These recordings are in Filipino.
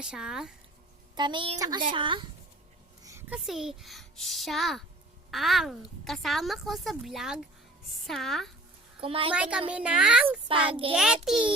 ba siya? Kami yung Tsaka siya? Kasi siya ang kasama ko sa vlog sa Kumain kami ng spaghetti.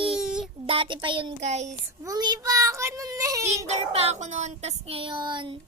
Dati pa yun, guys. Bungi pa ako nun eh. Kinder pa ako noon, tas ngayon,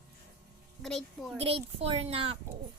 Grade 4. grade 4 na ako.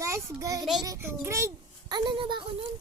Guys, Grade two. grade, ano na ba ako nun?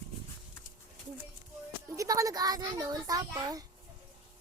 Hindi pa ako nag-aaral noon. Tapos,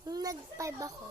nung nag-5 ako,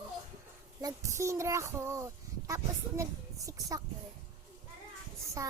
nag-kinder ako. Tapos, nag-6 ako sa,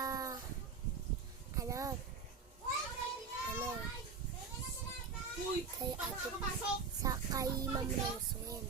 kay ate, kay Ma'am Roswell.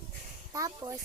Tapos,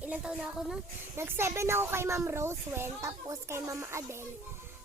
ilang taon na ako nun? Nag-7 ako kay Ma'am Roswell, tapos kay Mama Adele,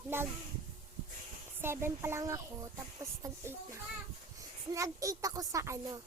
nag-7 pa lang ako, tapos nag-8 na ako. So, nag-8 ako sa ano?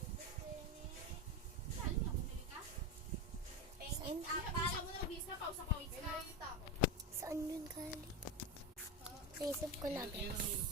Saan yun, Kali? Naisip ko na, guys.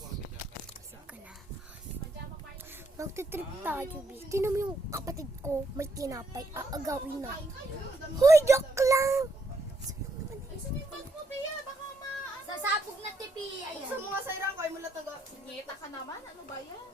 Magtitrip tayo, bis. Tinan mo yung kapatid ko, may tinapay, aagawin na. Hoy, joke lang! Sasabog na tipi. Ayan. Sa mga sairang kayo mula taga, ngeta ka naman, ano ba yan?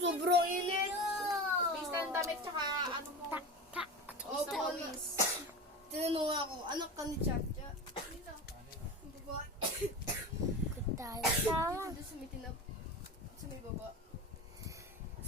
Sobrang init. Basta ang damit, tsaka ano mo. Opo, Tinanong ako, anak ka ni Chacha? Hindi ba? good tayo. Tama. Doon sa may baba.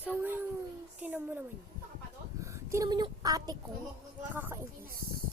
So, ngayon, tinan mo naman yun. Tinan mo yung ate ko, kakainis.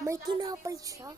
May tinapay siya.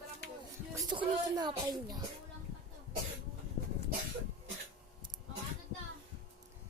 Gusto ko ng tinapay niya.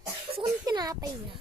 Gusto ko ng tinapay niya.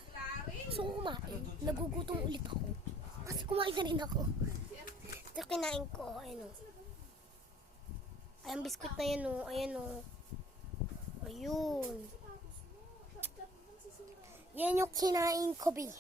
Gusto ko kumain. Nagugutom ulit ako. Kasi kumain na rin ako. Ito kinain ko. Ayan o. Ay, ang biskuit na yan o. Ayan o. Ayun. Yan yung kinain ko, bi.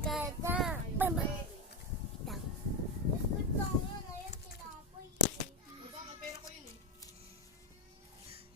Kada. Bamba. Lang.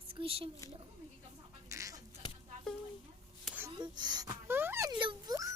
Squishy Milo. Lambot.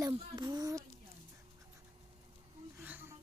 Lambot.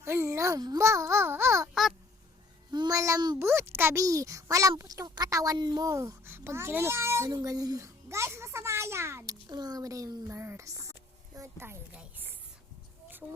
Lambot. Malambot, kabi. Malambot yung katawan mo. Pag ginano, ganun. Guys, masama yan. Mga members. Ano tayo, guys? So,